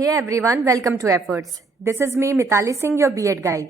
Hey everyone, welcome to Efforts. This is me Mitali Singh, your B.Ed guide.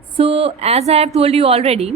So as I have told you already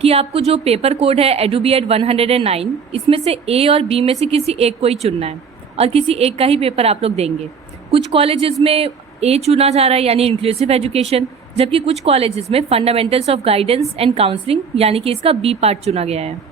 कि आपको जो paper code है EduBEd 109 इसमें से A और B में से किसी एक को ही चुनना है और किसी एक का ही पेपर आप लोग देंगे। कुछ कॉलेजेस में A चुना जा रहा है यानी इंक्लूसिव एजुकेशन, जबकि कुछ कॉलेजेस में fundamentals of guidance and counselling यानी कि इसका B पार्ट चुना गया है।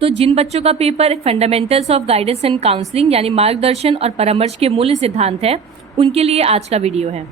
तो जिन बच्चों का paper fundamentals of guidance and counselling यानी मार्गदर्शन और परामर्श के मूल सिद्धांत है, उनके लिए आज का वीडियो है।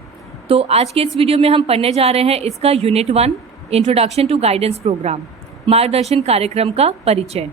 तो आज के इस वीडियो में हम पढ़ने जा रहे हैं इसका unit 1 introduction to guidance programme, मार्गदर्शन कार्यक्रम का परिचय।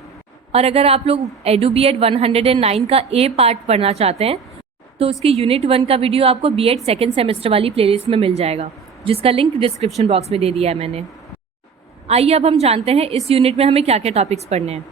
और अगर आप लोग EduBEd 109 का A पार्ट पढ़ना चाहते हैं तो उसके यूनिट 1 का वीडियो आपको B.Ed सेकेंड सेमेस्टर वाली प्लेलिस्ट में मिल जाएगा, जिसका लिंक डिस्क्रिप्शन बॉक्स में दे दिया है मैंने। आइए अब हम जानते हैं इस यूनिट में हमें क्या क्या टॉपिक्स पढ़ने हैं।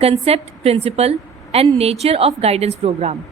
Concept, principle and nature of guidance programme,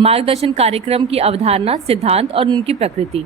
मार्गदर्शन कार्यक्रम की अवधारणा, सिद्धांत और उनकी प्रकृति।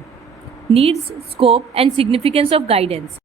Needs, scope and significance of guidance,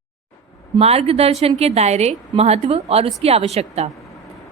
मार्गदर्शन के दायरे, महत्व और उसकी आवश्यकता।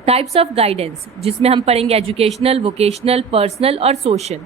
टाइप्स ऑफ गाइडेंस, जिसमें हम पढ़ेंगे एजुकेशनल, वोकेशनल, पर्सनल और सोशल।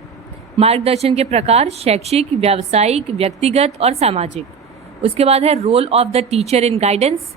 मार्गदर्शन के प्रकार, शैक्षिक, व्यावसायिक, व्यक्तिगत और सामाजिक। उसके बाद है role of the teacher in guidance,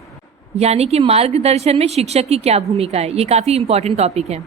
यानी कि मार्गदर्शन में शिक्षक की क्या भूमिका है। ये काफ़ी इंपॉर्टेंट टॉपिक है।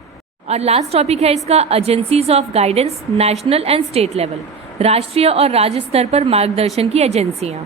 और लास्ट टॉपिक है इसका agencies of guidance, national and state level, राष्ट्रीय और राज्य स्तर पर मार्गदर्शन की एजेंसियाँ।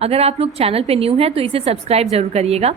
अगर आप लोग चैनल पे न्यू हैं तो इसे सब्सक्राइब ज़रूर करिएगा,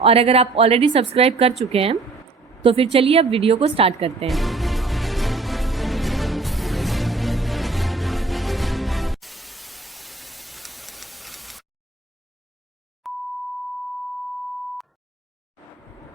और अगर आप ऑलरेडी सब्सक्राइब कर चुके हैं तो फिर चलिए अब वीडियो को स्टार्ट करते हैं।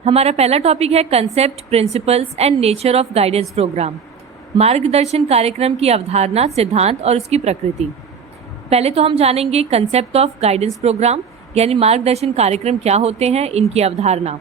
हमारा पहला टॉपिक है concept, principles and nature of guidance programme, मार्गदर्शन कार्यक्रम की अवधारणा, सिद्धांत और उसकी प्रकृति। पहले तो हम जानेंगे कंसेप्ट ऑफ गाइडेंस प्रोग्राम यानी मार्गदर्शन कार्यक्रम क्या होते हैं, इनकी अवधारणा।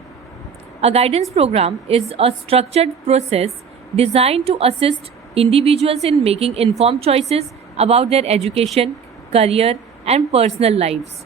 A guidance programme is a structured process design to assist individuals in making informed choices about their education, career and personal lives.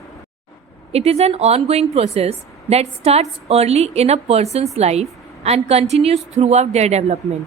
It is an ongoing process that starts early in a person's life and continues throughout their development.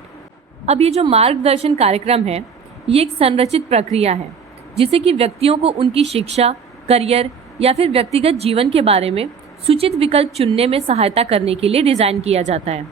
अब ये जो मार्गदर्शन कार्यक्रम है, ये एक संरचित प्रक्रिया है जिसे कि व्यक्तियों को उनकी शिक्षा, करियर या फिर व्यक्तिगत जीवन के बारे में सूचित विकल्प चुनने में सहायता करने के लिए डिज़ाइन किया जाता है।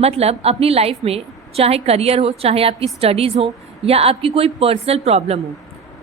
मतलब अपनी लाइफ में चाहे करियर हो, चाहे आपकी स्टडीज़ हो या आपकी कोई पर्सनल प्रॉब्लम हो,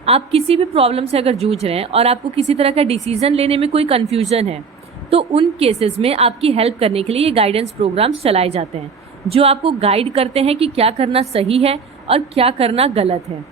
आप किसी भी प्रॉब्लम से अगर जूझ रहे हैं और आपको किसी तरह का डिसीजन लेने में कोई कन्फ्यूजन है, तो उन केसेस में आपकी हेल्प करने के लिए ये गाइडेंस प्रोग्राम्स चलाए जाते हैं, जो आपको गाइड करते हैं कि क्या करना सही है और क्या करना गलत है।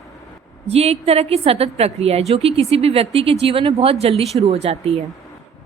ये एक तरह की सतत प्रक्रिया है जो कि किसी भी व्यक्ति के जीवन में बहुत जल्दी शुरू हो जाती है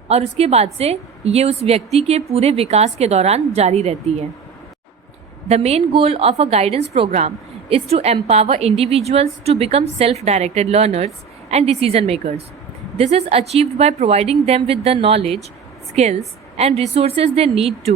और उसके बाद से ये उस व्यक्ति के पूरे विकास के दौरान जारी रहती है। The main goal of a guidance program is to empower individuals to become self-directed learners and decision makers. This is achieved by providing them with the knowledge, skills and resources they need to.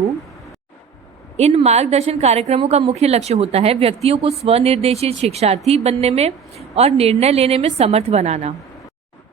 इन मार्गदर्शन कार्यक्रमों का मुख्य लक्ष्य होता है व्यक्तियों को स्वनिर्देशित शिक्षार्थी बनने में और निर्णय लेने में समर्थ बनाना,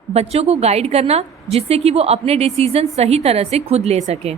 बच्चों को गाइड करना जिससे कि वो अपने डिसीजन सही तरह से खुद ले सकें।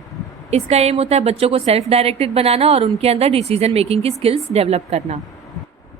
इसका एम होता है बच्चों को सेल्फ डायरेक्टेड बनाना और उनके अंदर डिसीजन मेकिंग की स्किल्स डेवलप करना।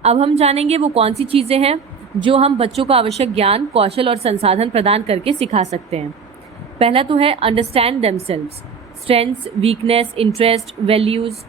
अब हम जानेंगे वो कौन सी चीज़ें हैं जो हम बच्चों को आवश्यक ज्ञान, कौशल और संसाधन प्रदान करके सिखा सकते हैं। पहला तो है understand themselves, strengths, weakness, interest, values.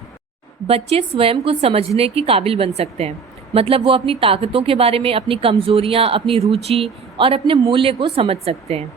बच्चे स्वयं को समझने के काबिल बन सकते हैं, मतलब वो अपनी ताकतों के बारे में, अपनी कमजोरियाँ, अपनी रुचि और अपने मूल्य को समझ सकते हैं।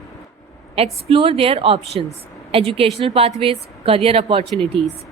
Explore their options, educational pathways, career opportunities.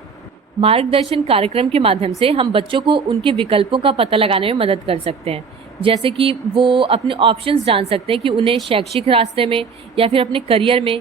मार्गदर्शन कार्यक्रम के माध्यम से हम बच्चों को उनके विकल्पों का पता लगाने में मदद कर सकते हैं, जैसे कि वो अपने ऑप्शंस जान सकते हैं कि उन्हें शैक्षिक रास्ते में या फिर अपने करियर में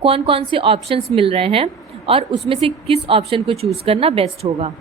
कौन कौन से ऑप्शंस मिल रहे हैं और उसमें से किस ऑप्शन को चूज़ करना बेस्ट होगा।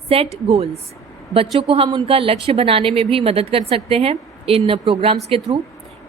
सेट गोल्स, बच्चों को हम उनका लक्ष्य बनाने में भी मदद कर सकते हैं इन प्रोग्राम्स के through.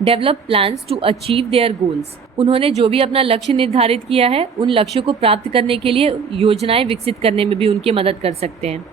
Develop plans to achieve their goals, उन्होंने जो भी अपना लक्ष्य निर्धारित किया है उन लक्ष्यों को प्राप्त करने के लिए योजनाएं विकसित करने में भी उनकी मदद कर सकते हैं।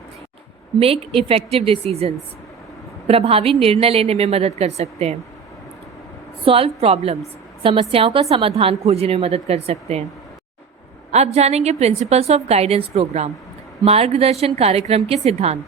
मेक इफेक्टिव डिसीजंस, प्रभावी निर्णय लेने में मदद कर सकते हैं। सॉल्व प्रॉब्लम्स, समस्याओं का समाधान खोजने में मदद कर सकते हैं। अब जानेंगे प्रिंसिपल्स ऑफ गाइडेंस प्रोग्राम, मार्गदर्शन कार्यक्रम के सिद्धांत।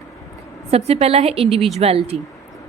सबसे पहला है individuality,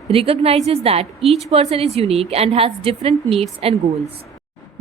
recognizes that each person is unique and has different needs and goals.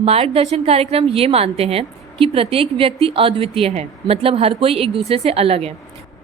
मार्गदर्शन कार्यक्रम ये मानते हैं कि प्रत्येक व्यक्ति अद्वितीय है, मतलब हर कोई एक दूसरे से अलग है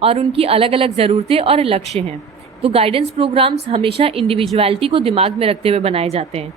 और उनकी अलग अलग ज़रूरतें और लक्ष्य हैं। तो गाइडेंस प्रोग्राम्स हमेशा इंडिविजुअलिटी को दिमाग में रखते हुए बनाए जाते हैं,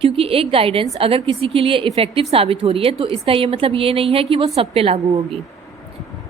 क्योंकि एक गाइडेंस अगर किसी के लिए इफ़ेक्टिव साबित हो रही है तो इसका ये मतलब ये नहीं है कि वो सब पे लागू होगी।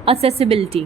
Accessibility.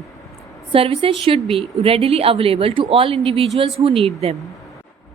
Services should be readily available to all individuals who need them.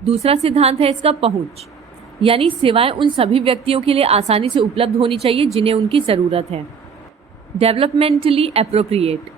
दूसरा सिद्धांत है इसका पहुंच, यानी सेवाएं उन सभी व्यक्तियों के लिए आसानी से उपलब्ध होनी चाहिए जिन्हें उनकी ज़रूरत है। Developmentally appropriate.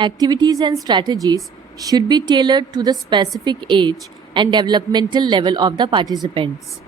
Activities and strategies should be tailored to the specific age and developmental level of the participants.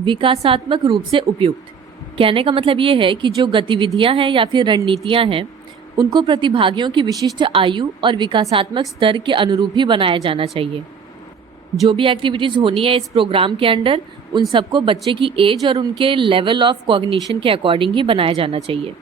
विकासात्मक रूप से उपयुक्त, कहने का मतलब ये है कि जो गतिविधियां हैं या फिर रणनीतियां हैं उनको प्रतिभागियों की विशिष्ट आयु और विकासात्मक स्तर के अनुरूप ही बनाया जाना चाहिए। जो भी एक्टिविटीज़ होनी है इस प्रोग्राम के अंडर उन सबको बच्चे की एज और उनके लेवल ऑफ कॉग्निशन के अकॉर्डिंग ही बनाया जाना चाहिए।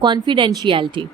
Confidentiality.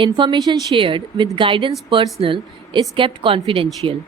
Information shared with guidance personal is kept confidential.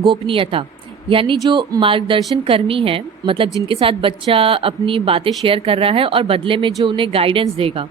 गोपनीयता, यानी जो मार्गदर्शन कर्मी है, मतलब जिनके साथ बच्चा अपनी बातें शेयर कर रहा है और बदले में जो उन्हें गाइडेंस देगा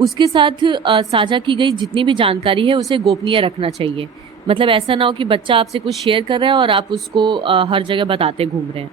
उसके साथ साझा की गई जितनी भी जानकारी है उसे गोपनीय रखना चाहिए। मतलब ऐसा ना हो कि बच्चा आपसे कुछ शेयर कर रहा है और आप उसको हर जगह बताते घूम रहे हैं।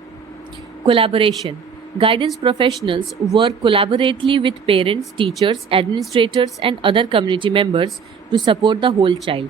Collaboration. Guidance professionals work collaboratively with parents, teachers, administrators and other community members to support the whole child.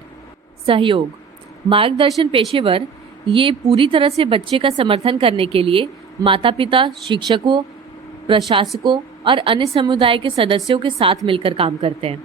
सहयोग. मार्गदर्शन पेशेवर ये पूरी तरह से बच्चे का समर्थन करने के लिए माता पिता, शिक्षकों, प्रशासकों और अन्य समुदाय के सदस्यों के साथ मिलकर काम करते हैं।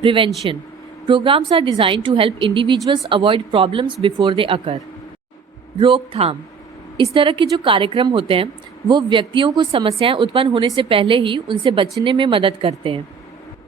Prevention. Programmes are designed to help individuals avoid problems before they occur. रोकथाम. इस तरह के जो कार्यक्रम होते हैं वो व्यक्तियों को समस्याएं उत्पन्न होने से पहले ही उनसे बचने में मदद करते हैं।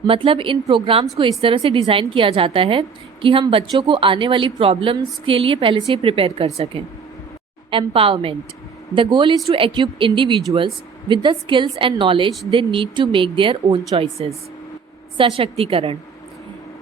मतलब इन प्रोग्राम्स को इस तरह से डिज़ाइन किया जाता है कि हम बच्चों को आने वाली प्रॉब्लम्स के लिए पहले से प्रिपेयर कर सकें। Empowerment. The goal is to equip individuals with the skills and knowledge they need to make their own choices. सशक्तिकरण.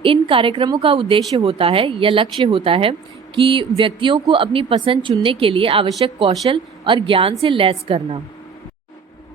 इन कार्यक्रमों का उद्देश्य होता है या लक्ष्य होता है कि व्यक्तियों को अपनी पसंद चुनने के लिए आवश्यक कौशल और ज्ञान से लैस करना,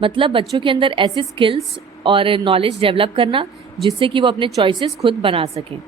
मतलब बच्चों के अंदर ऐसे स्किल्स और नॉलेज डेवलप करना जिससे कि वो अपने चॉइसेस खुद बना सकें।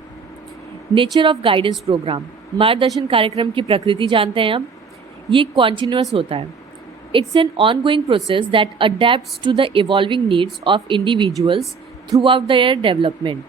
Nature of guidance programme. मार्गदर्शन कार्यक्रम की प्रकृति जानते हैं अब। ये कॉन्टिन्यूअस होता है. It's an ongoing process that adapts to the evolving needs of individuals throughout their development.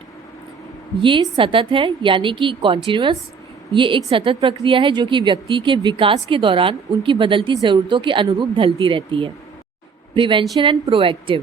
ये सतत है, यानी कि continuous. ये एक सतत प्रक्रिया है जो कि व्यक्ति के विकास के दौरान उनकी बदलती ज़रूरतों के अनुरूप ढलती रहती है। Prevention and proactive.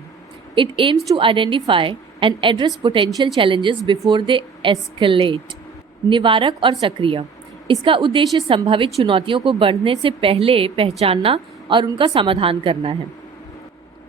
It aims to identify and address potential challenges before they escalate. निवारक और सक्रिय. इसका उद्देश्य संभावित चुनौतियों को बढ़ने से पहले पहचानना और उनका समाधान करना है।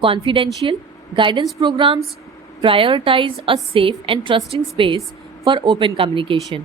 Confidential. Guidance programmes prioritise a safe and trusting space for open communication.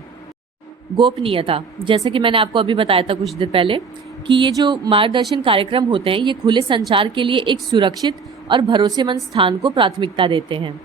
गोपनीयता. जैसे कि मैंने आपको अभी बताया था कुछ देर पहले कि ये जो मार्गदर्शन कार्यक्रम होते हैं ये खुले संचार के लिए एक सुरक्षित और भरोसेमंद स्थान को प्राथमिकता देते हैं।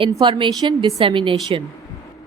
Information dissemination.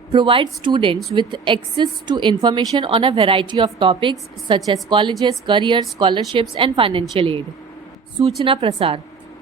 Provide students with access to information on a variety of topics such as colleges, careers, scholarships and financial aid. सूचना प्रसार.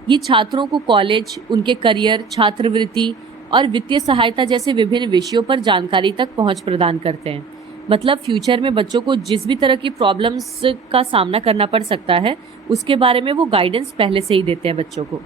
ये छात्रों को कॉलेज, उनके करियर, छात्रवृत्ति और वित्तीय सहायता जैसे विभिन्न विषयों पर जानकारी तक पहुंच प्रदान करते हैं। मतलब फ्यूचर में बच्चों को जिस भी तरह की प्रॉब्लम्स का सामना करना पड़ सकता है उसके बारे में वो गाइडेंस पहले से ही देते हैं बच्चों को।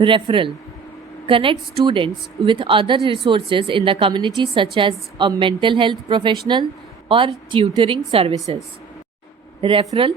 Referral. Connect students with other resources in the community such as a mental health professional or tutoring services. Referral.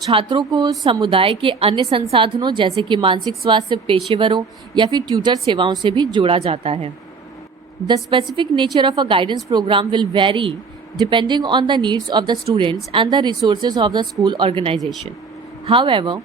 छात्रों को समुदाय के अन्य संसाधनों जैसे कि मानसिक स्वास्थ्य पेशेवरों या फिर ट्यूटर सेवाओं से भी जोड़ा जाता है। The specific nature of a guidance program will vary depending on the needs of the students and the resources of the school organization. However,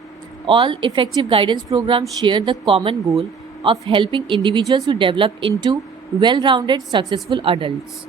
all effective guidance programs share the common goal of helping individuals to develop into well-rounded, successful adults.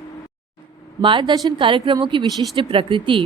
मार्गदर्शन कार्यक्रमों की विशिष्ट प्रकृति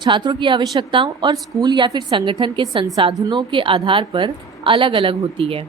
छात्रों की आवश्यकताओं और school या फिर संगठन के संसाधनों के आधार पर अलग अलग होती है।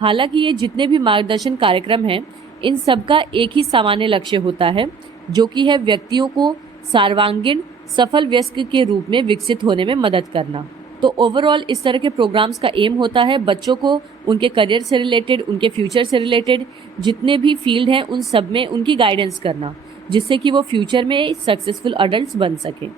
हालांकि ये जितने भी मार्गदर्शन कार्यक्रम हैं इन सब का एक ही सामान्य लक्ष्य होता है जो कि है व्यक्तियों को सर्वांगीण सफल वयस्क के रूप में विकसित होने में मदद करना। तो ओवरऑल इस तरह के प्रोग्राम्स का एम होता है बच्चों को उनके करियर से रिलेटेड, उनके फ्यूचर से रिलेटेड जितने भी फील्ड हैं उन सब में उनकी गाइडेंस करना, जिससे कि वो फ्यूचर में सक्सेसफुल अडल्ट्स बन सके।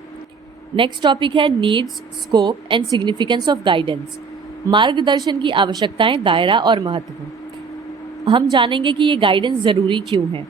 नेक्स्ट टॉपिक है needs, scope and significance of guidance. मार्गदर्शन की आवश्यकताएं, दायरा और महत्व। हम जानेंगे कि ये गाइडेंस ज़रूरी क्यों है।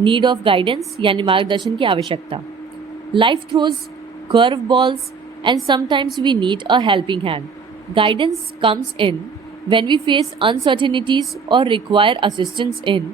नीड ऑफ गाइडेंस यानी मार्गदर्शन की आवश्यकता। Life throws curve balls and sometimes we need a helping hand. Guidance comes in when we face uncertainties or require assistance in.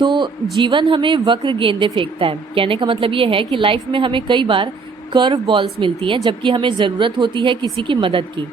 तो जीवन हमें वक्र गेंदे फेंकता है। कहने का मतलब ये है कि लाइफ में हमें कई बार कर्व बॉल्स मिलती हैं जबकि हमें ज़रूरत होती है किसी की मदद की,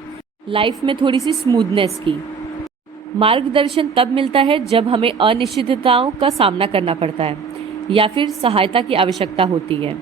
लाइफ में थोड़ी सी स्मूथनेस की। मार्गदर्शन तब मिलता है जब हमें अनिश्चितताओं का सामना करना पड़ता है या फिर सहायता की आवश्यकता होती है।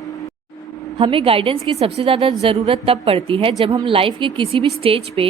हमें गाइडेंस की सबसे ज़्यादा ज़रूरत तब पड़ती है जब हम लाइफ के किसी भी स्टेज पे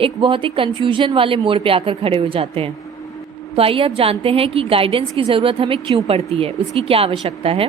एक बहुत ही कन्फ्यूजन वाले मोड़ पे आकर खड़े हो जाते हैं। तो आइए अब जानते हैं कि गाइडेंस की ज़रूरत हमें क्यों पड़ती है, उसकी क्या आवश्यकता है।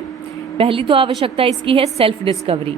पहली तो आवश्यकता इसकी है self discovery.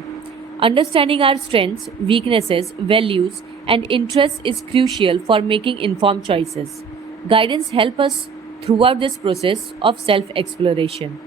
Understanding our strengths, weaknesses, values and interest is crucial for making inform choices. Guidance help us throughout this process of self exploration.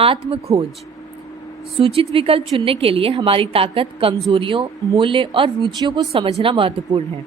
आत्म खोज। सूचित विकल्प चुनने के लिए हमारी ताकत, कमजोरियों, मूल्य और रुचियों को समझना महत्वपूर्ण है।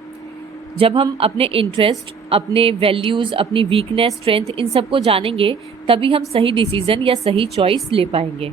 जब हम अपने इंटरेस्ट, अपने वैल्यूज, अपनी वीकनेस, स्ट्रेंथ इन सबको जानेंगे तभी हम सही डिसीजन या सही चॉइस ले पाएंगे।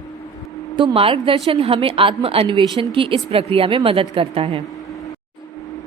तो मार्गदर्शन हमें आत्म अन्वेषण की इस प्रक्रिया में मदद करता है।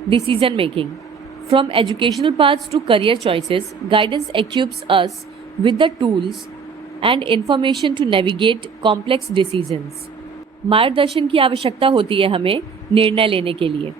Decision making. From educational paths to career choices, guidance equips us with the tools and information to navigate complex decisions. मार्गदर्शन की आवश्यकता होती है हमें निर्णय लेने के लिए।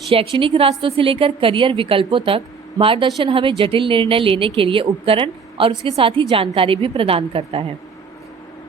शैक्षणिक रास्तों से लेकर करियर विकल्पों तक मार्गदर्शन हमें जटिल निर्णय लेने के लिए उपकरण और उसके साथ ही जानकारी भी प्रदान करता है।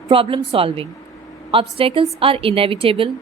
Problem solving. Obstacles are inevitable.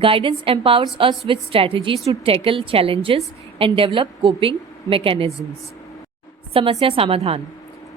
Guidance empowers us with strategies to tackle challenges and develop coping mechanisms. समस्या समाधान।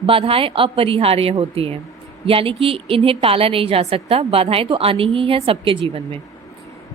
बाधाएं अपरिहार्य होती हैं, यानी कि इन्हें टाला नहीं जा सकता। बाधाएं तो आनी ही है सबके जीवन में।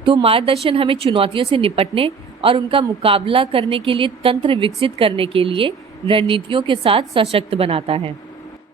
तो मार्गदर्शन हमें चुनौतियों से निपटने और उनका मुकाबला करने के लिए तंत्र विकसित करने के लिए रणनीतियों के साथ सशक्त बनाता है।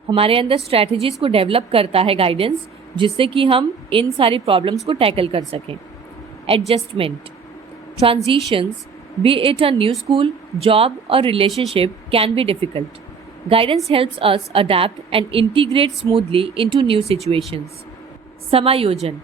हमारे अंदर स्ट्रैटेजीज को डेवलप करता है गाइडेंस, जिससे कि हम इन सारी प्रॉब्लम्स को टैकल कर सकें। Adjustment. Transitions, be it a new school, job और relationship, can be difficult. Guidance helps us adapt and integrate smoothly into new situations. समायोजन।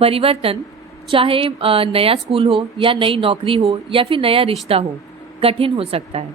परिवर्तन, चाहे नया स्कूल हो या नई नौकरी हो या फिर नया रिश्ता हो, कठिन हो सकता है।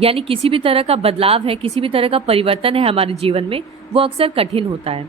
यानी किसी भी तरह का बदलाव है, किसी भी तरह का परिवर्तन है हमारे जीवन में, वो अक्सर कठिन होता है।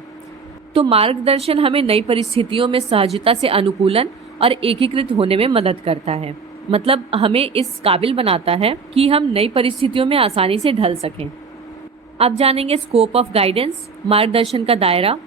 तो मार्गदर्शन हमें नई परिस्थितियों में सहजता से अनुकूलन और एकीकृत होने में मदद करता है। मतलब हमें इस काबिल बनाता है कि हम नई परिस्थितियों में आसानी से ढल सकें। अब जानेंगे स्कोप ऑफ गाइडेंस, मार्गदर्शन का दायरा।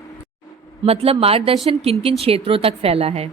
मतलब मार्गदर्शन किन किन क्षेत्रों तक फैला है।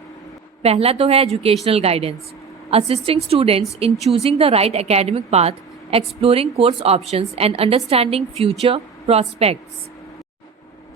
पहला तो है educational guidance, assisting students in choosing the right academic path, exploring course options and understanding future prospects.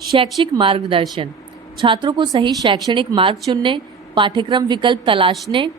शैक्षिक मार्गदर्शन, छात्रों को सही शैक्षणिक मार्ग चुनने, पाठ्यक्रम विकल्प तलाशने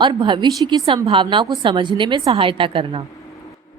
और भविष्य की संभावनाओं को समझने में सहायता करना।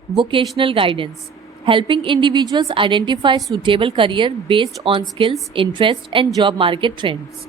Vocational guidance, helping individuals identify suitable career based on skills, interest and job market trends.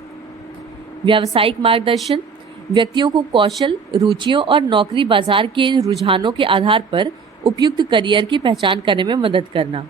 व्यावसायिक मार्गदर्शन, व्यक्तियों को कौशल, रुचियों और नौकरी बाजार के रुझानों के आधार पर उपयुक्त करियर की पहचान करने में मदद करना।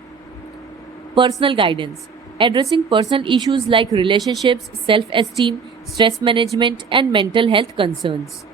Personal guidance, addressing personal issues like relationships, self-esteem, stress management and mental health concerns.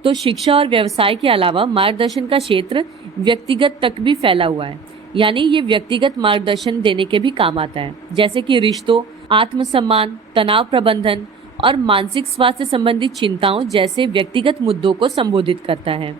तो शिक्षा और व्यवसाय के अलावा मार्गदर्शन का क्षेत्र व्यक्तिगत तक भी फैला हुआ है, यानी ये व्यक्तिगत मार्गदर्शन देने के भी काम आता है, जैसे कि रिश्तों, आत्मसम्मान, तनाव प्रबंधन और मानसिक स्वास्थ्य संबंधित चिंताओं जैसे व्यक्तिगत मुद्दों को संबोधित करता है।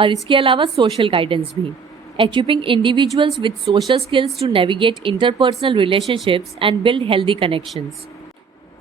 और इसके अलावा सोशल गाइडेंस भी, equipping individuals with social skills to navigate interpersonal relationships and build healthy connections.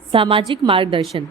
सामाजिक मार्गदर्शन,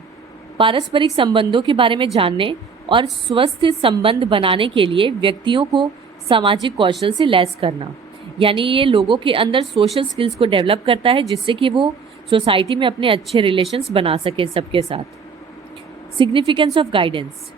पारस्परिक संबंधों के बारे में जानने और स्वस्थ संबंध बनाने के लिए व्यक्तियों को सामाजिक कौशल से लैस करना। यानी ये लोगों के अंदर सोशल स्किल्स को डेवलप करता है, जिससे कि वो सोसाइटी में अपने अच्छे रिलेशंस बना सकें सबके साथ। सिग्निफिकेंस ऑफ गाइडेंस,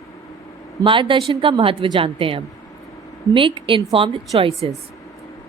मार्गदर्शन का महत्व जानते हैं अब। Make informed choices,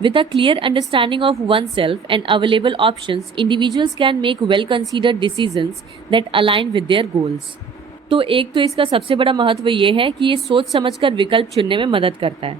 with a clear understanding of oneself and available options, individuals can make well-considered decisions that align with their goals. तो एक तो इसका सबसे बड़ा महत्व ये है कि ये सोच समझकर विकल्प चुनने में मदद करता है।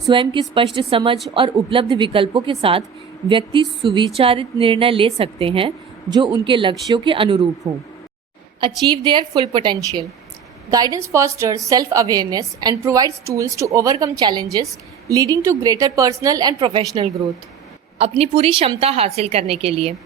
स्वयं की स्पष्ट समझ और उपलब्ध विकल्पों के साथ व्यक्ति सुविचारित निर्णय ले सकते हैं जो उनके लक्ष्यों के अनुरूप हों। Achieve their full potential. Guidance fosters self-awareness and provides tools to overcome challenges, leading to greater personal and professional growth. अपनी पूरी क्षमता हासिल करने के लिए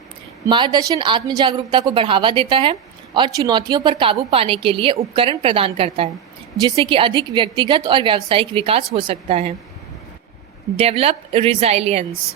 मार्गदर्शन आत्म जागरूकता को बढ़ावा देता है और चुनौतियों पर काबू पाने के लिए उपकरण प्रदान करता है, जिससे कि अधिक व्यक्तिगत और व्यावसायिक विकास हो सकता है। Develop resilience,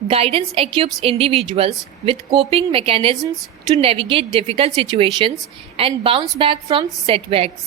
guidance equips individuals with coping mechanisms to navigate difficult situations and bounce back from setbacks.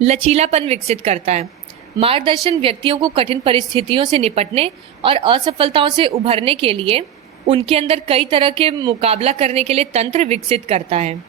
लचीलापन विकसित करता है। मार्गदर्शन व्यक्तियों को कठिन परिस्थितियों से निपटने और असफलताओं से उभरने के लिए उनके अंदर कई तरह के मुकाबला करने के लिए तंत्र विकसित करता है।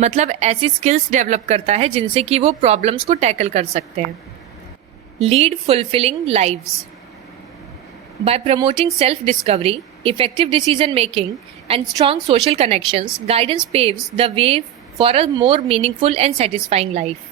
मतलब ऐसी स्किल्स डेवलप करता है जिनसे कि वो प्रॉब्लम्स को टैकल कर सकते हैं। Lead fulfilling lives, by promoting self-discovery, effective decision-making, and strong social connections, guidance paves the way for a more meaningful and satisfying life.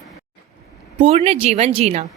पूर्ण जीवन जीना,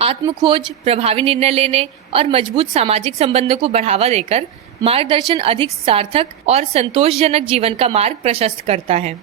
आत्मखोज, प्रभावी निर्णय लेने और मजबूत सामाजिक संबंधों को बढ़ावा देकर मार्गदर्शन अधिक सार्थक और संतोषजनक जीवन का मार्ग प्रशस्त करता है।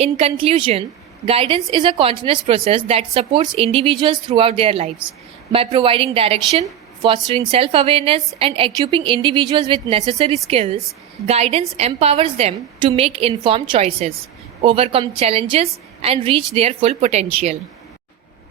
In conclusion, guidance is a continuous process that supports individuals throughout their lives by providing direction, fostering self-awareness, and equipping individuals with necessary skills. Guidance empowers them to make informed choices, overcome challenges, and reach their full potential.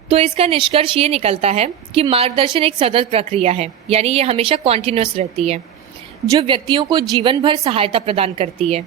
तो इसका निष्कर्ष ये निकलता है कि मार्गदर्शन एक सतत प्रक्रिया है, यानी ये हमेशा कॉन्टिन्यूस रहती है, जो व्यक्तियों को जीवन भर सहायता प्रदान करती है।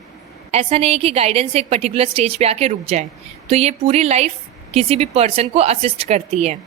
ऐसा नहीं है कि गाइडेंस एक पर्टिकुलर स्टेज पे आके रुक जाए, तो ये पूरी लाइफ किसी भी पर्सन को असिस्ट करती है।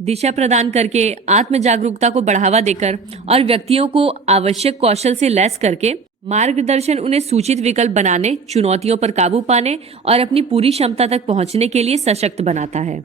दिशा प्रदान करके, आत्म जागरूकता को बढ़ावा देकर और व्यक्तियों को आवश्यक कौशल से लैस करके मार्गदर्शन उन्हें सूचित विकल्प बनाने, चुनौतियों पर काबू पाने और अपनी पूरी क्षमता तक पहुंचने के लिए सशक्त बनाता है।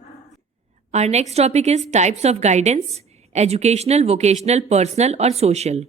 Our next topic is types of guidance, educational, vocational, personal और social.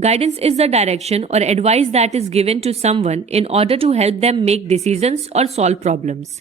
Guidance is the direction or advice that is given to someone in order to help them make decisions or solve problems.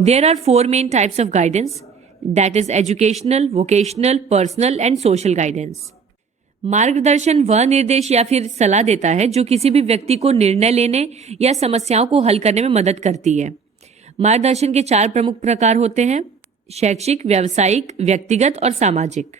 There are four main types of guidance, that is educational, vocational, personal and social guidance. मार्गदर्शन वह निर्देश या फिर सलाह देता है जो किसी भी व्यक्ति को निर्णय लेने या समस्याओं को हल करने में मदद करती है। मार्गदर्शन के चार प्रमुख प्रकार होते हैं: शैक्षिक, व्यावसायिक, व्यक्तिगत और सामाजिक।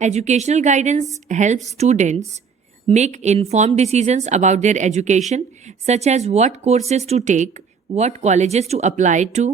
Educational guidance helps students make informed decisions about their education, such as what courses to take, what colleges to apply to,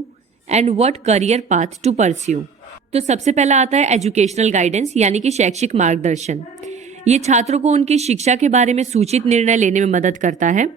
and what career path to pursue. तो सबसे पहला आता है एजुकेशनल गाइडेंस, यानी कि शैक्षिक मार्गदर्शन। ये छात्रों को उनकी शिक्षा के बारे में सूचित निर्णय लेने में मदद करता है,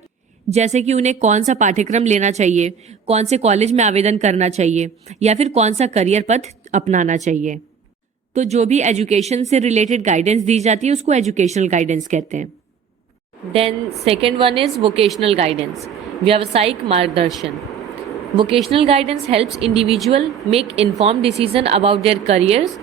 जैसे कि उन्हें कौन सा पाठ्यक्रम लेना चाहिए, कौन से कॉलेज में आवेदन करना चाहिए या फिर कौन सा करियर पथ अपनाना चाहिए। तो जो भी एजुकेशन से रिलेटेड गाइडेंस दी जाती है उसको एजुकेशनल गाइडेंस कहते हैं। Then second one is vocational guidance, व्यावसायिक मार्गदर्शन। Vocational guidance helps individual make informed decision about their careers,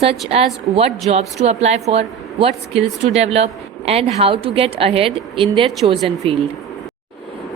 such as what jobs to apply for, what skills to develop and how to get ahead in their chosen field.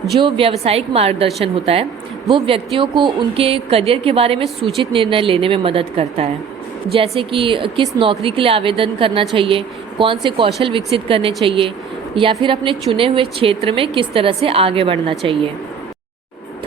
जो व्यावसायिक मार्गदर्शन होता है वो व्यक्तियों को उनके करियर के बारे में सूचित निर्णय लेने में मदद करता है, जैसे कि किस नौकरी के लिए आवेदन करना चाहिए, कौन से कौशल विकसित करने चाहिए या फिर अपने चुने हुए क्षेत्र में किस तरह से आगे बढ़ना चाहिए।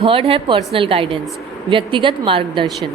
थर्ड है पर्सनल गाइडेंस, व्यक्तिगत मार्गदर्शन।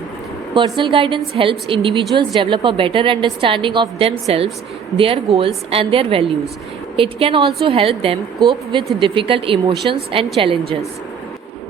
Personal guidance helps individuals develop a better understanding of themselves, their goals and their values. It can also help them cope with difficult emotions and challenges.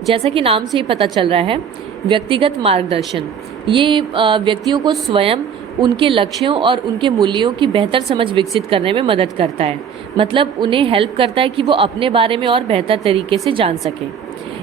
जैसा कि नाम से ही पता चल रहा है, व्यक्तिगत मार्गदर्शन ये व्यक्तियों को स्वयं उनके लक्ष्यों और उनके मूल्यों की बेहतर समझ विकसित करने में मदद करता है। मतलब उन्हें हेल्प करता है कि वो अपने बारे में और बेहतर तरीके से जान सकें,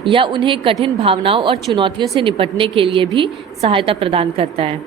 या उन्हें कठिन भावनाओं और चुनौतियों से निपटने के लिए भी सहायता प्रदान करता है।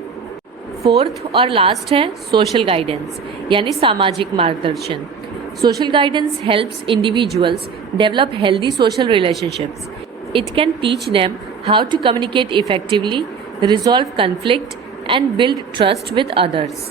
फोर्थ और लास्ट है सोशल गाइडेंस, यानी सामाजिक मार्गदर्शन। Social guidance helps individuals develop healthy social relationships. It can teach them how to communicate effectively, resolve conflict, and build trust with others.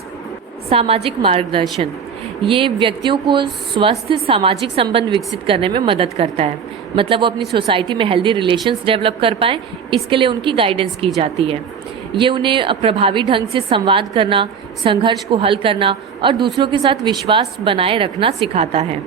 सामाजिक मार्गदर्शन ये व्यक्तियों को स्वस्थ सामाजिक संबंध विकसित करने में मदद करता है। मतलब वो अपनी सोसाइटी में हेल्दी रिलेशंस डेवलप कर पाएँ, इसके लिए उनकी गाइडेंस की जाती है। ये उन्हें प्रभावी ढंग से संवाद करना, संघर्ष को हल करना और दूसरों के साथ विश्वास बनाए रखना सिखाता है।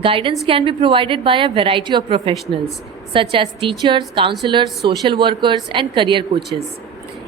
Guidance can be provided by a variety of professionals such as teachers, counselors, social workers, and career coaches.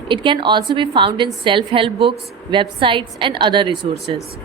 It can also be found in self-help books, websites, and other resources.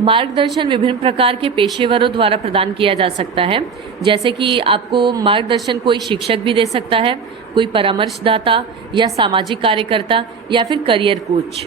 मार्गदर्शन विभिन्न प्रकार के पेशेवरों द्वारा प्रदान किया जा सकता है, जैसे कि आपको मार्गदर्शन कोई शिक्षक भी दे सकता है, कोई परामर्शदाता या सामाजिक कार्यकर्ता या फिर करियर कोच।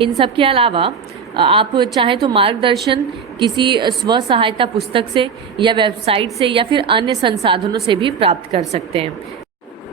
इन सब के अलावा आप चाहें तो मार्गदर्शन किसी स्व सहायता पुस्तक से या वेबसाइट से या फिर अन्य संसाधनों से भी प्राप्त कर सकते हैं।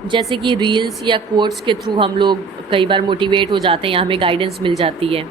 जैसे कि रील्स या कोट्स के थ्रू हम लोग कई बार मोटिवेट हो जाते हैं या हमें गाइडेंस मिल जाती है।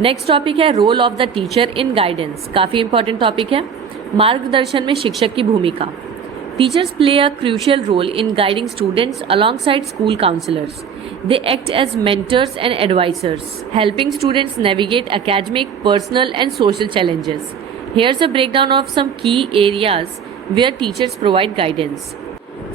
नेक्स्ट टॉपिक है role of the teacher in guidance. काफ़ी इंपॉर्टेंट टॉपिक है। मार्गदर्शन में शिक्षक की भूमिका। Teachers play a crucial role in guiding students alongside school counsellors. They act as mentors and advisors, helping students navigate academic, personal, and social challenges. Here's a breakdown of some key areas where teachers provide guidance.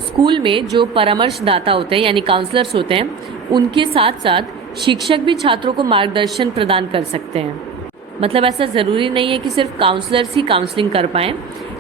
School में जो परामर्शदाता होते हैं यानी counsellors होते हैं, उनके साथ साथ शिक्षक भी छात्रों को मार्गदर्शन प्रदान कर सकते हैं। मतलब ऐसा ज़रूरी नहीं है कि सिर्फ काउंसलर्स ही काउंसलिंग कर पाएँ।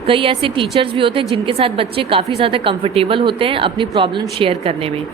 कई ऐसे टीचर्स भी होते हैं जिनके साथ बच्चे काफ़ी ज़्यादा कंफर्टेबल होते हैं अपनी प्रॉब्लम शेयर करने में।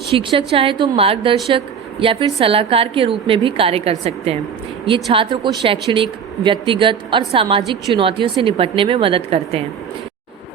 शिक्षक चाहे तो मार्गदर्शक या फिर सलाहकार के रूप में भी कार्य कर सकते हैं। ये छात्र को शैक्षणिक, व्यक्तिगत और सामाजिक चुनौतियों से निपटने में मदद करते हैं।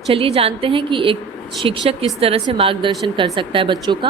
चलिए जानते हैं कि एक शिक्षक किस तरह से मार्गदर्शन कर सकता है बच्चों का।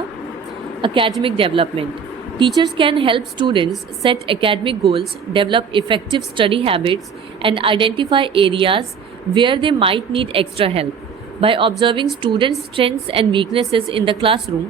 Academic development. Teachers can help students set academic goals, develop effective study habits and identify areas where they might need extra help. By observing students' strengths and weaknesses in the classroom,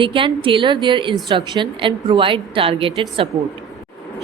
they can tailor their instruction and provide targeted support.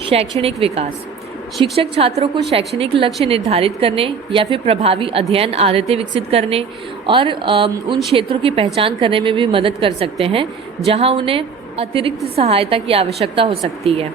शैक्षणिक विकास। शिक्षक छात्रों को शैक्षणिक लक्ष्य निर्धारित करने या फिर प्रभावी अध्ययन आदतें विकसित करने और उन क्षेत्रों की पहचान करने में भी मदद कर सकते हैं जहां उन्हें अतिरिक्त सहायता की आवश्यकता हो सकती है।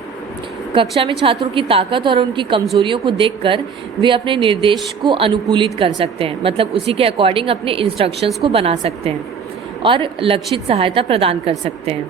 कक्षा में छात्रों की ताकत और उनकी कमजोरियों को देखकर वे अपने निर्देश को अनुकूलित कर सकते हैं। मतलब उसी के अकॉर्डिंग अपने इंस्ट्रक्शंस को बना सकते हैं और लक्षित सहायता प्रदान कर सकते हैं।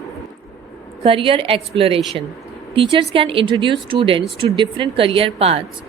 Career exploration. Teachers can introduce students to different career paths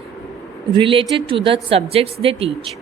related to the subjects they teach.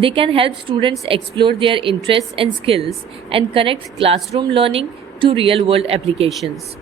They can help students explore their interests and skills and connect classroom learning to real-world applications.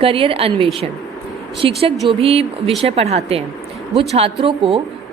Career अन्वेषण। शिक्षक जो भी विषय पढ़ाते हैं वो छात्रों को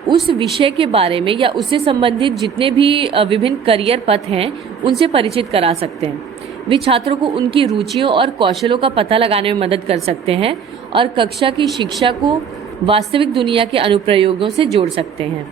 उस विषय के बारे में या उससे संबंधित जितने भी विभिन्न करियर पथ हैं उनसे परिचित करा सकते हैं। वे छात्रों को उनकी रुचियों और कौशलों का पता लगाने में मदद कर सकते हैं और कक्षा की शिक्षा को वास्तविक दुनिया के अनुप्रयोगों से जोड़ सकते हैं।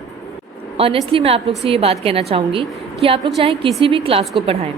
ऑनेस्टली मैं आप लोग से ये बात कहना चाहूँगी कि आप लोग चाहे किसी भी क्लास को पढ़ाएं,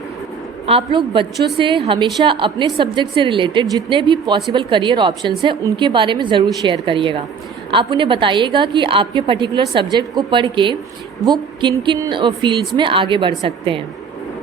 आप लोग बच्चों से हमेशा अपने सब्जेक्ट से रिलेटेड जितने भी पॉसिबल करियर ऑप्शंस हैं उनके बारे में ज़रूर शेयर करिएगा। आप उन्हें बताइएगा कि आपके पर्टिकुलर सब्जेक्ट को पढ़ के वो किन किन फील्ड्स में आगे बढ़ सकते हैं,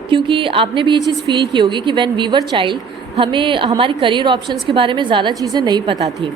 क्योंकि आपने भी ये चीज़ फील की होगी कि व्हेन वी वर चाइल्ड हमें हमारी करियर ऑप्शंस के बारे में ज़्यादा चीज़ें नहीं पता थी,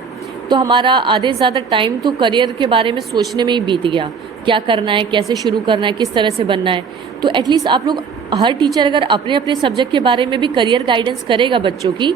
तो हमारा आधे से ज़्यादा टाइम तो करियर के बारे में सोचने में ही बीत गया, क्या करना है, कैसे शुरू करना है, किस तरह से बनना है। तो एटलीस्ट आप लोग, हर टीचर अगर अपने अपने सब्जेक्ट के बारे में भी करियर गाइडेंस करेगा बच्चों की,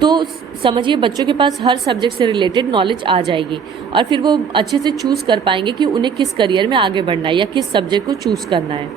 तो समझिए बच्चों के पास हर सब्जेक्ट से रिलेटेड नॉलेज आ जाएगी और फिर वो अच्छे से चूज़ कर पाएंगे कि उन्हें किस करियर में आगे बढ़ना है या किस सब्जेक्ट को चूज़ करना है।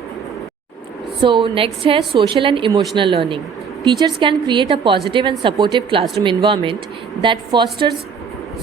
सो नेक्स्ट है social and emotional learning. Teachers can create a positive and supportive classroom environment that fosters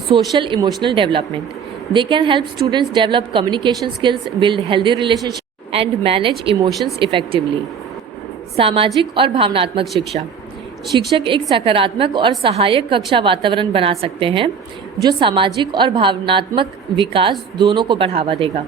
social emotional development. They can help students develop communication skills, build healthy relationships and manage emotions effectively. सामाजिक और भावनात्मक शिक्षा। शिक्षक एक सकारात्मक और सहायक कक्षा वातावरण बना सकते हैं जो सामाजिक और भावनात्मक विकास दोनों को बढ़ावा देगा।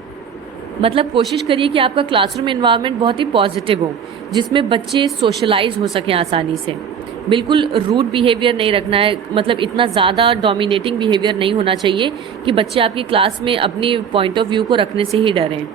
मतलब कोशिश करिए कि आपका क्लासरूम एनवायरनमेंट बहुत ही पॉजिटिव हो, जिसमें बच्चे सोशलाइज हो सकें आसानी से। बिल्कुल रूड बिहेवियर नहीं रखना है, मतलब इतना ज़्यादा डोमिनेटिंग बिहेवियर नहीं होना चाहिए कि बच्चे आपकी क्लास में अपनी पॉइंट ऑफ व्यू को रखने से ही डरें।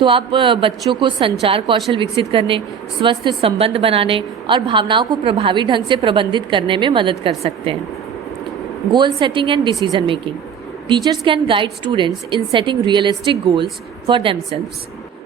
तो आप बच्चों को संचार कौशल विकसित करने, स्वस्थ संबंध बनाने और भावनाओं को प्रभावी ढंग से प्रबंधित करने में मदद कर सकते हैं। Goal setting and decision making. Teachers can guide students in setting realistic goals for themselves,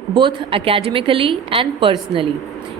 both academically and personally.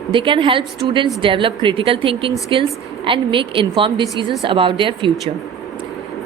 They can help students develop critical thinking skills and make informed decisions about their future.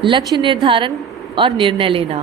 लक्ष्य निर्धारण और निर्णय लेना।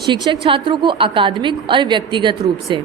शिक्षक छात्रों को अकादमिक और व्यक्तिगत रूप से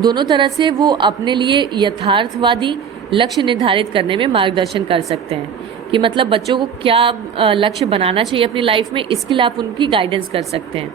दोनों तरह से वो अपने लिए यथार्थवादी लक्ष्य निर्धारित करने में मार्गदर्शन कर सकते हैं कि मतलब बच्चों को क्या लक्ष्य बनाना चाहिए अपनी लाइफ में, इसके लिए आप उनकी गाइडेंस कर सकते हैं।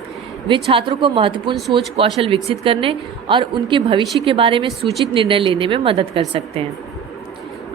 वे छात्रों को महत्वपूर्ण सोच कौशल विकसित करने और उनके भविष्य के बारे में सूचित निर्णय लेने में मदद कर सकते हैं।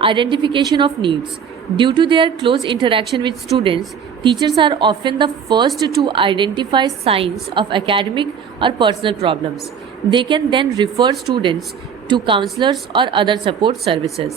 Identification of needs. Due to their close interaction with students, teachers are often the first to identify signs of academic और personal problems. They can then refer students to counsellors और अदर सपोर्ट सर्विसेज।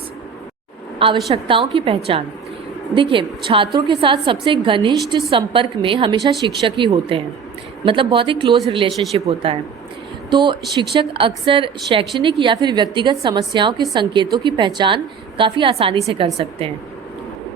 आवश्यकताओं की पहचान। देखिए, छात्रों के साथ सबसे घनिष्ठ संपर्क में हमेशा शिक्षक ही होते हैं, मतलब बहुत ही क्लोज रिलेशनशिप होता है। तो शिक्षक अक्सर शैक्षणिक या फिर व्यक्तिगत समस्याओं के संकेतों की पहचान काफ़ी आसानी से कर सकते हैं।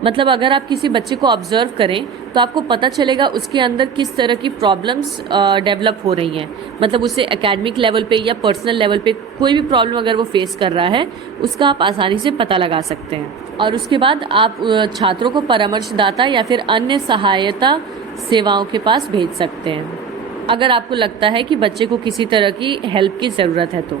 मतलब अगर आप किसी बच्चे को ऑब्जर्व करें तो आपको पता चलेगा उसके अंदर किस तरह की प्रॉब्लम्स डेवलप हो रही हैं। मतलब उसे एकेडमिक लेवल पे या पर्सनल लेवल पे कोई भी प्रॉब्लम अगर वो फेस कर रहा है, उसका आप आसानी से पता लगा सकते हैं। और उसके बाद आप छात्रों को परामर्शदाता या फिर अन्य सहायता सेवाओं के पास भेज सकते हैं अगर आपको लगता है कि बच्चे को किसी तरह की हेल्प की ज़रूरत है तो।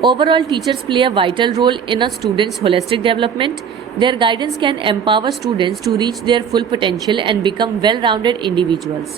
Overall, teachers play a vital role in a student's holistic development. Their guidance can empower students to reach their full potential and become well-rounded individuals.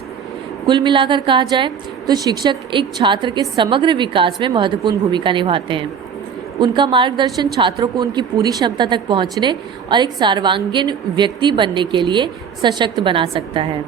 कुल मिलाकर कहा जाए तो शिक्षक एक छात्र के समग्र विकास में महत्वपूर्ण भूमिका निभाते हैं। उनका मार्गदर्शन छात्रों को उनकी पूरी क्षमता तक पहुंचने और एक सर्वांगीण व्यक्ति बनने के लिए सशक्त बना सकता है।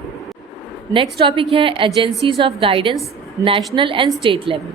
नेक्स्ट टॉपिक है agencies of guidance, national and state level,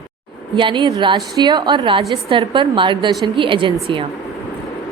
यानी राष्ट्रीय और राज्य स्तर पर मार्गदर्शन की एजेंसियां।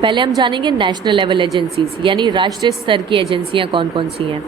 पहले हम जानेंगे नेशनल लेवल एजेंसीज, यानी राष्ट्रीय स्तर की एजेंसियां कौन कौन सी हैं।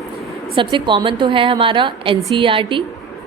सबसे कॉमन तो है हमारा NCERT,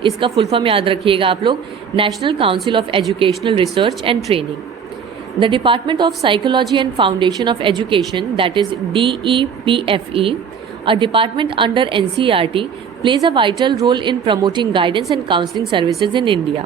इसका फुल फॉर्म याद रखिएगा आप लोग, national council of educational research and training. The department of psychology and foundation of education, that is DEPFE, a department under NCERT, plays a vital role in promoting guidance and counseling services in India.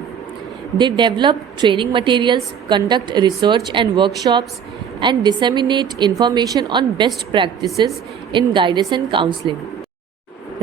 They develop training materials, conduct research and workshops, and disseminate information on best practices in guidance and counseling.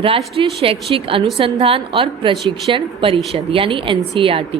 राष्ट्रीय शैक्षिक अनुसंधान और प्रशिक्षण परिषद यानी NCERT,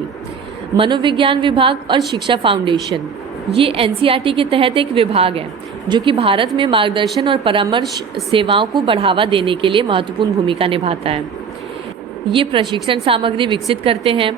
मनोविज्ञान विभाग और शिक्षा फाउंडेशन, ये NCERT के तहत एक विभाग है जो कि भारत में मार्गदर्शन और परामर्श सेवाओं को बढ़ावा देने के लिए महत्वपूर्ण भूमिका निभाता है। ये प्रशिक्षण सामग्री विकसित करते हैं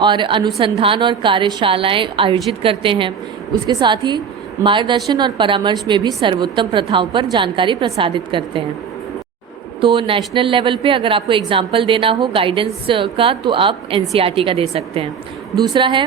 और अनुसंधान और कार्यशालाएं आयोजित करते हैं। उसके साथ ही मार्गदर्शन और परामर्श में भी सर्वोत्तम प्रथाओं पर जानकारी प्रसारित करते हैं। तो नेशनल लेवल पे अगर आपको एग्जाम्पल देना हो गाइडेंस का तो आप NCERT का दे सकते हैं। दूसरा है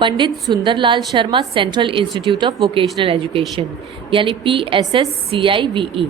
Pandit Sundarlal Sharma central institute of vocational education, यानी PSSCIVE।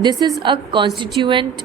This is a constituent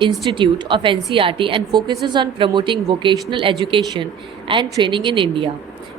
Institute of NCERT and focuses on promoting vocational education and training in India.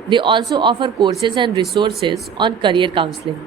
They also offer courses and resources on career counseling.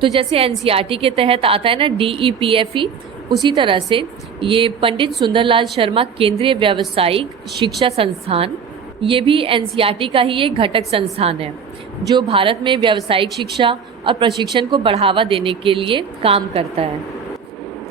तो जैसे NCERT के तहत आता है ना DEPFE, उसी तरह से ये पंडित सुंदरलाल शर्मा केंद्रीय व्यावसायिक शिक्षा संस्थान, ये भी NCERT का ही एक घटक संस्थान है जो भारत में व्यावसायिक शिक्षा और प्रशिक्षण को बढ़ावा देने के लिए काम करता है।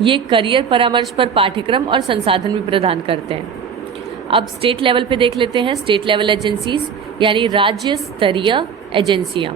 ये करियर परामर्श पर पाठ्यक्रम और संसाधन भी प्रदान करते हैं। अब स्टेट लेवल पे देख लेते हैं स्टेट लेवल एजेंसीज, यानी राज्य स्तरीय एजेंसियां।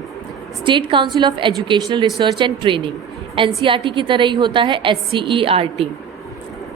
State council of educational research and training, NCERT की तरह ही होता है SCERT।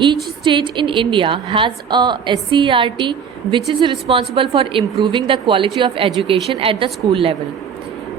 Each state in India has a SCERT which is responsible for improving the quality of education at the school level.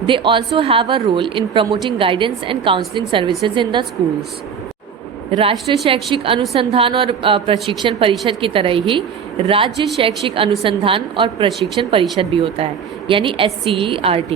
They also have a role in promoting guidance and counseling services in the schools. राष्ट्रीय शैक्षिक अनुसंधान और प्रशिक्षण परिषद की तरह ही राज्य शैक्षिक अनुसंधान और प्रशिक्षण परिषद भी होता है, यानी SCERT।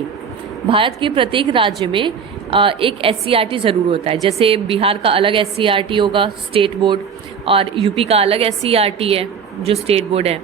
भारत के प्रत्येक राज्य में एक SCERT ज़रूर होता है। जैसे बिहार का अलग SCERT होगा, स्टेट बोर्ड, और यूपी का अलग SCERT है जो स्टेट बोर्ड है।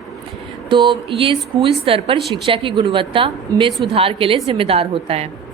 तो ये स्कूल स्तर पर शिक्षा की गुणवत्ता में सुधार के लिए जिम्मेदार होता है।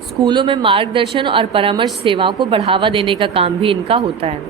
स्कूलों में मार्गदर्शन और परामर्श सेवाओं को बढ़ावा देने का काम भी इनका होता है।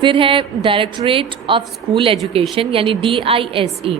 फिर है डायरेक्टरेट ऑफ स्कूल एजुकेशन, यानी DISE।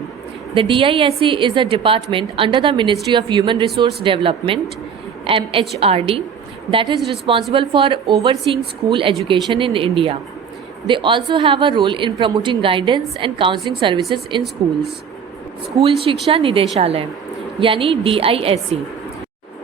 The DISE is the department under the ministry of human resource development, MHRD, that is responsible for overseeing school education in India. They also have a role in promoting guidance and counseling services in schools. School शिक्षा निदेशालय, यानी DISE।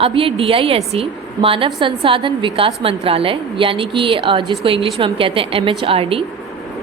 अब ये DISE मानव संसाधन विकास मंत्रालय, यानी कि जिसको इंग्लिश में हम कहते हैं MHRD,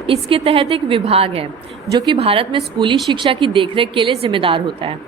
इसके तहत एक विभाग है जो कि भारत में स्कूली शिक्षा की देखरेख के लिए जिम्मेदार होता है।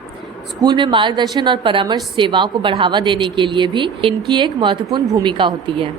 स्कूल में मार्गदर्शन और परामर्श सेवाओं को बढ़ावा देने के लिए भी इनकी एक महत्वपूर्ण भूमिका होती है।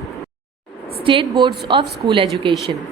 State boards of school education.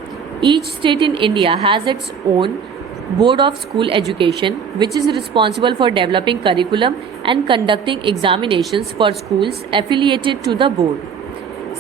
Each state in India has its own Board of School Education, which is responsible for developing curriculum and conducting examinations for schools affiliated to the board.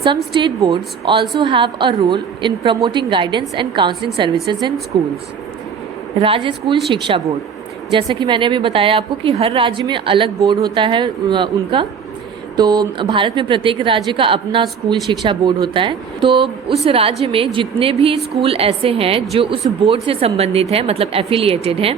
Some state boards also have a role in promoting guidance and counseling services in schools. राज्य school शिक्षा board, जैसा कि मैंने अभी बताया आपको कि हर राज्य में अलग बोर्ड होता है उनका। तो भारत में प्रत्येक राज्य का अपना स्कूल शिक्षा बोर्ड होता है। तो उस राज्य में जितने भी स्कूल ऐसे हैं जो उस बोर्ड से संबंधित हैं, मतलब एफिलिएटेड हैं,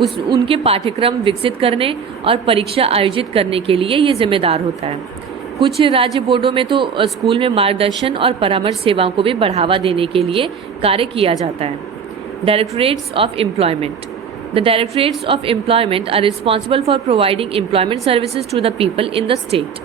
उनके पाठ्यक्रम विकसित करने और परीक्षा आयोजित करने के लिए ये जिम्मेदार होता है। कुछ राज्य बोर्डों में तो स्कूल में मार्गदर्शन और परामर्श सेवाओं को भी बढ़ावा देने के लिए कार्य किया जाता है। Directorates of employment. The Directorates of Employment are responsible for providing employment services to the people in the state.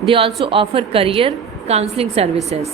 They also offer career counseling services.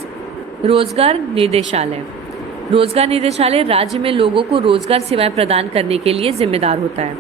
रोजगार निदेशालय। रोजगार निदेशालय राज्य में लोगों को रोजगार सेवाएं प्रदान करने के लिए जिम्मेदार होता है।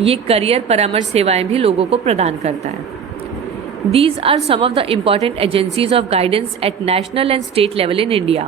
ये करियर परामर्श सेवाएं भी लोगों को प्रदान करता है। These are some of the important agencies of guidance at national and state level in India.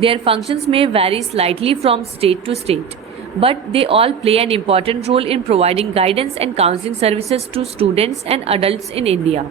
Their functions may vary slightly from state to state, but they all play an important role in providing guidance and counseling services to students and adults in India.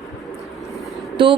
तो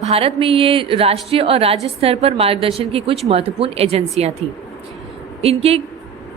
भारत में ये राष्ट्रीय और राज्य स्तर पर मार्गदर्शन की कुछ महत्वपूर्ण एजेंसियां थी। इनके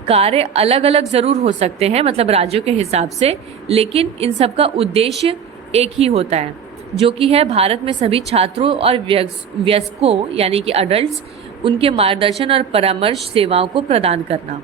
कार्य अलग अलग ज़रूर हो सकते हैं, मतलब राज्यों के हिसाब से, लेकिन इन सब का उद्देश्य एक ही होता है, जो कि है भारत में सभी छात्रों और वयस्कों, यानी कि अडल्ट्स, उनके मार्गदर्शन और परामर्श सेवाओं को प्रदान करना।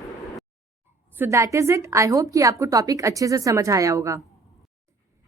So that is it. I hope कि आपको टॉपिक अच्छे से समझ आया होगा।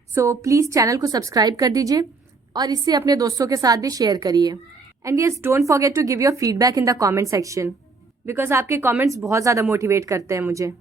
सो प्लीज़ चैनल को सब्सक्राइब कर दीजिए और इसे अपने दोस्तों के साथ भी शेयर करिए। And yes, don't forget to give your feedback in the comment section, because आपके कमेंट्स बहुत ज़्यादा मोटिवेट करते हैं मुझे।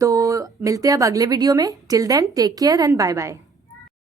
तो मिलते हैं अब अगले वीडियो में। Till then, take care and bye bye.